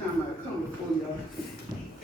time I come before y'all.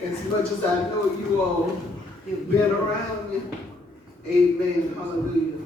As much as I know you all been around me, amen, hallelujah.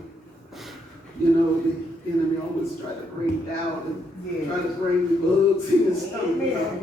You know, the enemy always try to bring doubt and try to bring bugs in his stomach.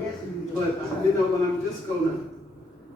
But, you know what, I'm just going to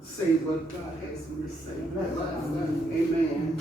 say what God has me to say. Amen.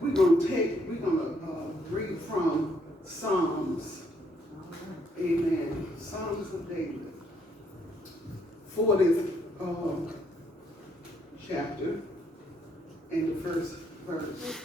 We're going to read from Psalms. Amen. Psalms of David. 40th chapter and the first verse.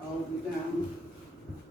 All the way down,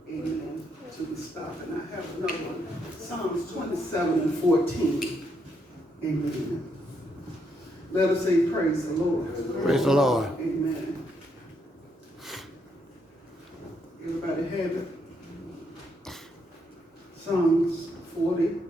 amen, to the stop. And I have another one, Psalms 27 and 14. Amen. Let us say praise the Lord. Praise the Lord. Amen. Everybody have it? Psalms 40,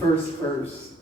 first verse.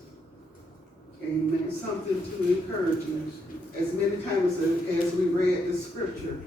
Amen. Something to encourage you. As many times as we read the scripture,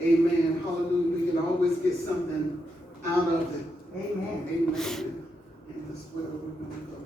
amen, hallelujah, we can always get something out of it. Amen. Amen. And that's where we're going to go.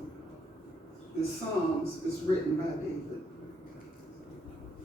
The Psalms is written by David.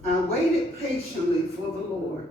I waited patiently for the Lord,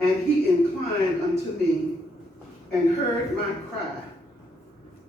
and he inclined unto me and heard my cry.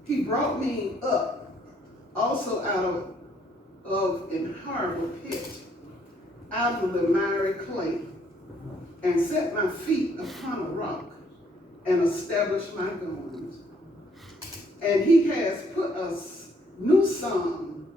He brought me up also out of an horrible pit, out of the miry clay, and set my feet upon a rock, and established my goings. And he has put a new song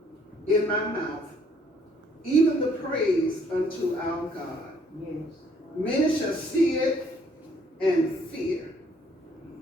in my mouth, even the praise unto our God. Yes. Many shall see it and fear,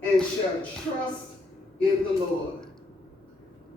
and shall trust in the Lord.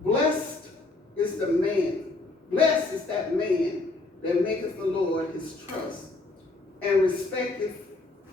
Blessed is that man that maketh the Lord his trust, and respecteth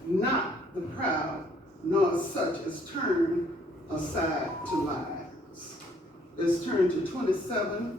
not the proud, nor such as turn aside to lies. Let's turn to 27,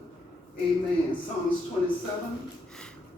amen. Psalms 27,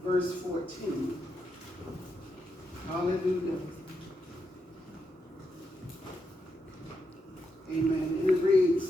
verse 14. Hallelujah. Amen. And it reads,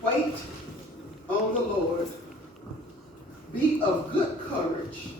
wait on the Lord, be of good courage,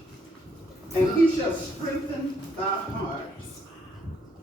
and he shall strengthen thy heart.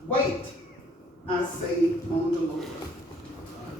Wait, I say, on the Lord.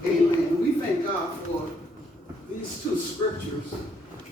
Amen. We thank God for these two scriptures.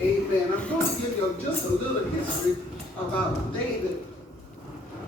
Amen. I'm going to give you just a little history about David.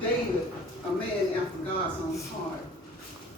David, a man after God's own heart.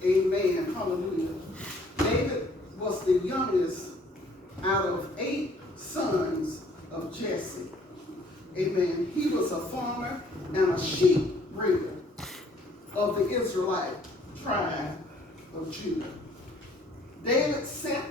Amen. Hallelujah. David was the youngest out of 8 sons of Jesse. Amen. He was a farmer and a sheep breeder of the Israelite tribe of Judah. David spent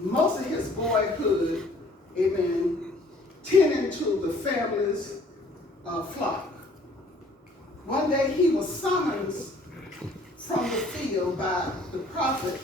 most of his boyhood, amen, tending to the family's flock. One day he was summoned from the field by the prophet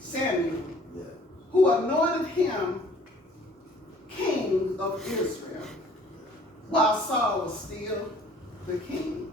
Samuel, who anointed him king of Israel, while Saul was still the king.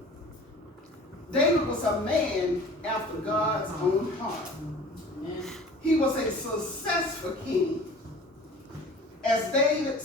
David was a man after God's own heart. He was a successful king. As Israel's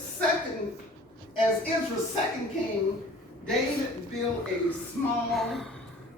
second king, David built a small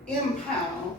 empire.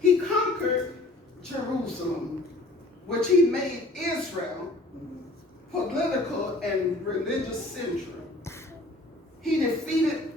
He conquered Jerusalem, which he made Israel political and religious center. He defeated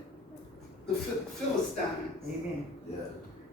the Philistines. Amen. Yeah.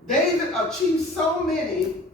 David achieved so many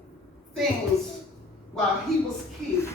things while he was king,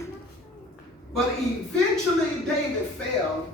but eventually David fell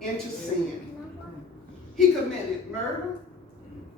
into sin. He committed murder.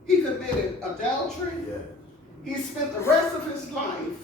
He committed adultery. Yeah. He spent the rest of his life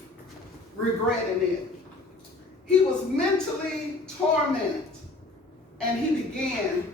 regretting it. He was mentally tormented, and he began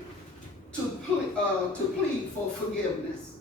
to plead for forgiveness.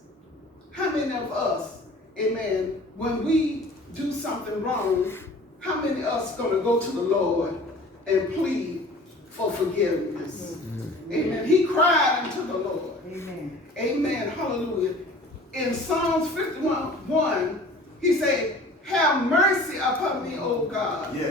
How many of us, amen, when we do something wrong, how many of us going to go to the Lord and plead for forgiveness? Mm-hmm. Amen. He cried unto the Lord. Amen. Amen. Hallelujah. In Psalms 51:1, he said, have mercy upon me, O God. Yeah.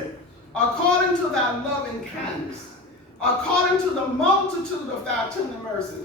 according to thy loving kindness, according to the multitude of thy tender mercy,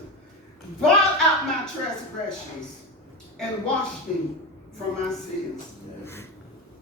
blot out my transgressions and wash me from my sins.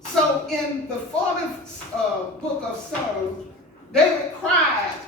So in the 40th book of Psalms, David cried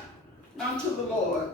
unto the Lord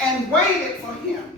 and waited for him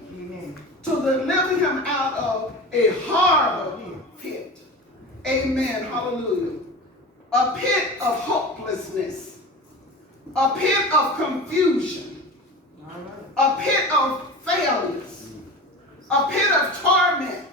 to deliver him out of a horrible pit. Amen. Hallelujah. A pit of hopelessness, a pit of confusion, a pit of failures, a pit of torment,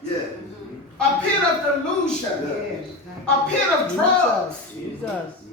a pit of delusion, a pit of drugs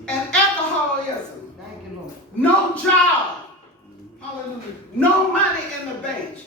and alcoholism, no job, hallelujah, no money in the bank,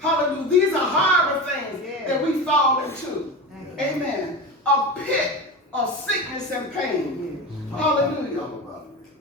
hallelujah. These are horrible things that we fall into. Amen. A pit of sickness and pain. Hallelujah.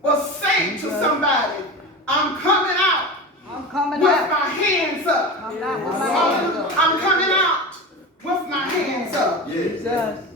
But say to somebody, I'm coming out. I'm coming with out. My hands up. I'm coming out with my hands up. With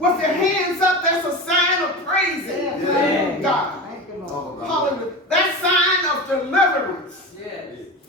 your hands up, that's a sign of praising God. Hallelujah. That's sign of deliverance.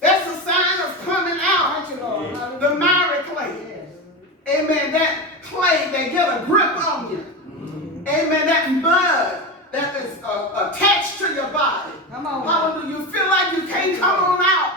That's a sign of coming out. The miry clay. Amen. That clay, they get a grip on you. Amen. That mud that is attached to your body. Hallelujah. You feel like you can't come on out.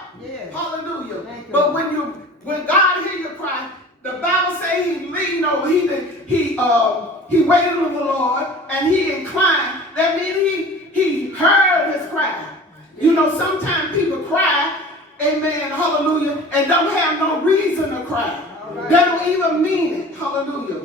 Hallelujah. But when God hear you cry, the Bible says he leaned over. He waited on the Lord and he inclined. That means he heard his cry. You know, sometimes people cry, amen, hallelujah, and don't have no reason to cry. They don't even mean it. Hallelujah.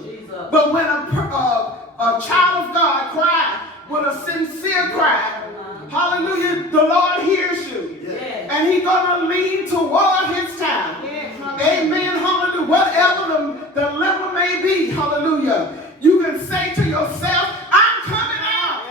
But when a child of God cries with a sincere cry, hallelujah, the Lord hears you. And he's going to lean toward his child. Amen. Hallelujah. Whatever the dilemma may be, hallelujah, you can say to yourself, I'm coming out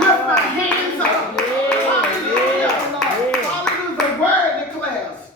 with my hands up. Hallelujah. Hallelujah. The word declares,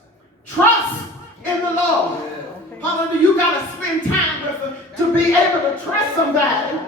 trust in the Lord. Hallelujah. You got to spend time with them to be able to trust somebody.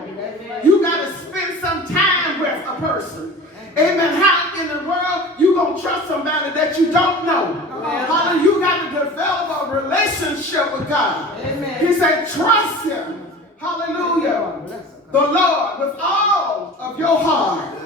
You got to spend some time with a person. Amen. How in the world you going to trust somebody that you don't know? Hallelujah. You got to develop a relationship with God. Amen. He said, trust him. Hallelujah. The Lord with all of your heart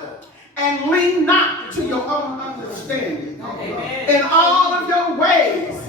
and lean not to your own understanding. Amen. In all of your ways.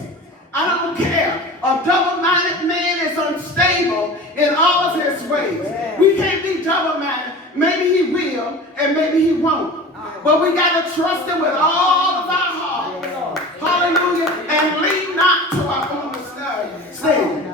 I don't care. A double-minded man is unstable in all of his ways. We can't be double-minded. Maybe he will and maybe he won't. But we got to trust him with all of our heart. Hallelujah. And lean not to our own understanding.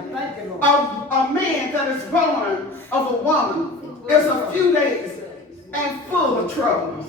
A man that is born of a woman is a few days and full of trouble.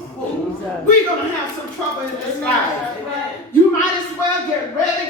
We're going to have some trouble in this life. You might as well get ready.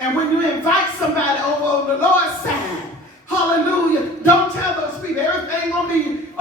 And when you invite somebody over on the Lord's side, hallelujah, don't tell those people everything going to be a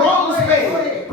rose bed,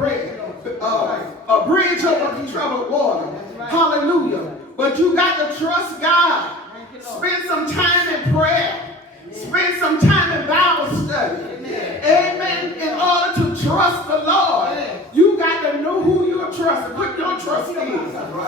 a bridge over troubled water. Hallelujah. But you got to trust God. Spend some time in prayer. Spend some time in Bible study. Amen. In order to trust the Lord, you got to know who you're trusting. Put your trust in.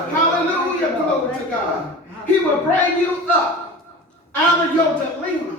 Hallelujah. Glory to God. He will bring you up out of your dilemma,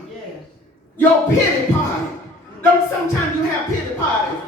your pity party. Don't sometimes you have pity parties.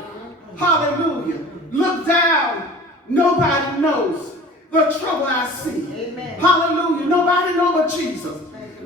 Hallelujah. Look down. Nobody knows the trouble I see. Hallelujah. Nobody knows but Jesus.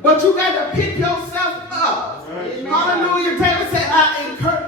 But you got to pick yourself up. Hallelujah. David said,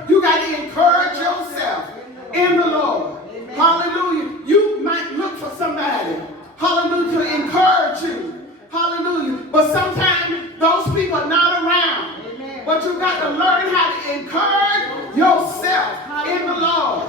you got to encourage yourself in the Lord. Hallelujah. You might look for somebody, hallelujah, to encourage you. Hallelujah. But sometimes those people are not around. But you got to learn how to encourage yourself in the Lord.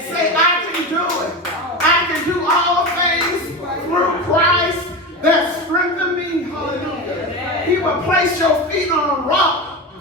Say, I can do it. I can do all things through Christ that strengthens me. Hallelujah. He will place your feet on a rock.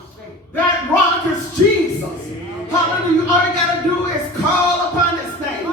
That rock is Jesus. Hallelujah. All you got to do is call upon his name.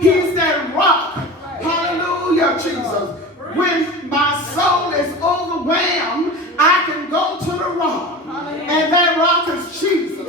He's that rock. Hallelujah, Jesus. When my soul is overwhelmed, I can go to the rock. And that rock is Jesus.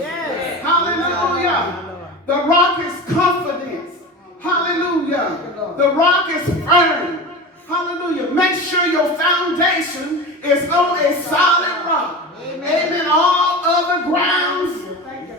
Hallelujah. The rock is The rock is firm. Hallelujah. Make sure your foundation is on a solid rock. Amen. All other grounds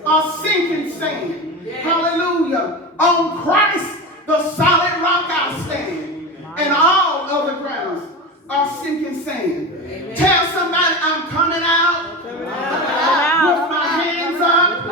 are sinking sand. Hallelujah. On Christ, the solid rock I stand. And all other grounds are sinking sand. Tell somebody, I'm coming out with my hands up,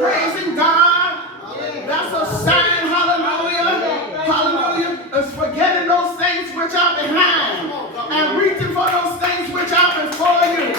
praising God. That's a sign, hallelujah. Hallelujah. It's forgetting those things which are behind and reaching for those things which are before you.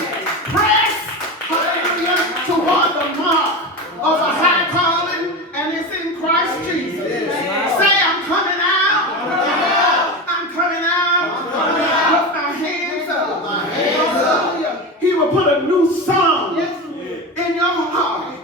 Press, hallelujah, toward the mark of a high calling, and it's in Christ Jesus. Say, I'm coming out. I'm coming out with my hands up. Hallelujah. He will put a new song in your heart.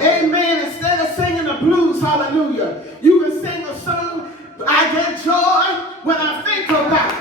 Amen. Instead of singing the blues, hallelujah, you can sing a song. I get joy when I think about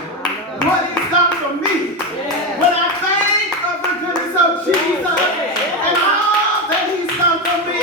what he's done for me. When I think of the goodness of Jesus and all that he's done for me,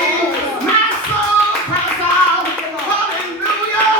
my soul cries out, hallelujah,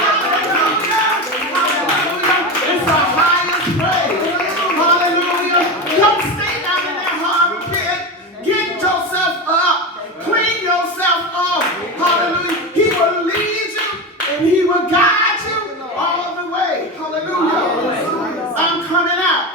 hallelujah, hallelujah. It's the highest praise. Hallelujah. Don't stay down in that harbor pit. Get yourself up. Clean yourself up. Hallelujah. He will lead you and he will guide you all the way. Hallelujah. I'm coming out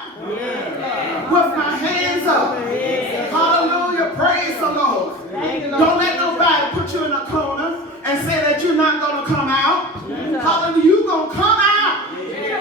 with my hands up. Hallelujah. Praise the Lord. Don't let nobody put you in a corner and say that you're not going to come out. Hallelujah. You're going to come out.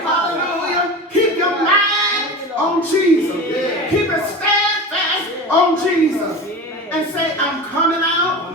Hallelujah. Keep your mind on Jesus. Keep it steadfast on Jesus. And say, I'm coming out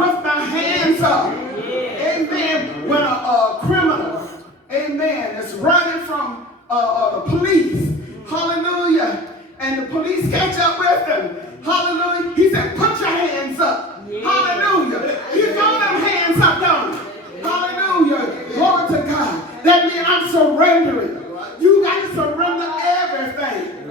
with my hands up. Amen. When a criminal, amen, is running from the police, hallelujah, and the police catch up with him, hallelujah, he said, put your hands up. Hallelujah. He throw them hands up, don't he? Hallelujah. Glory to God. That means I'm surrendering. You got to surrender everything.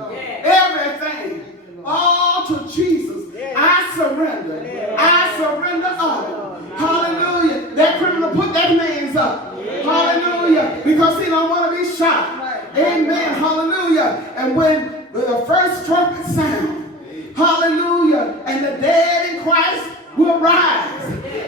Everything. All to Jesus. I surrender. I surrender all. Hallelujah. That criminal put their hands up. Hallelujah. Because he don't want to be shot. Amen. Hallelujah. And when the first trumpet sound, hallelujah, and the dead in Christ will rise.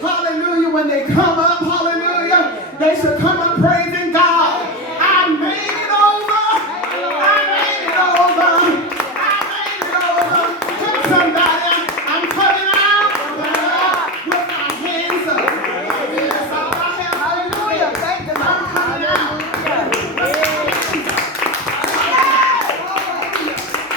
Hallelujah. When they come up, hallelujah, they should come up praising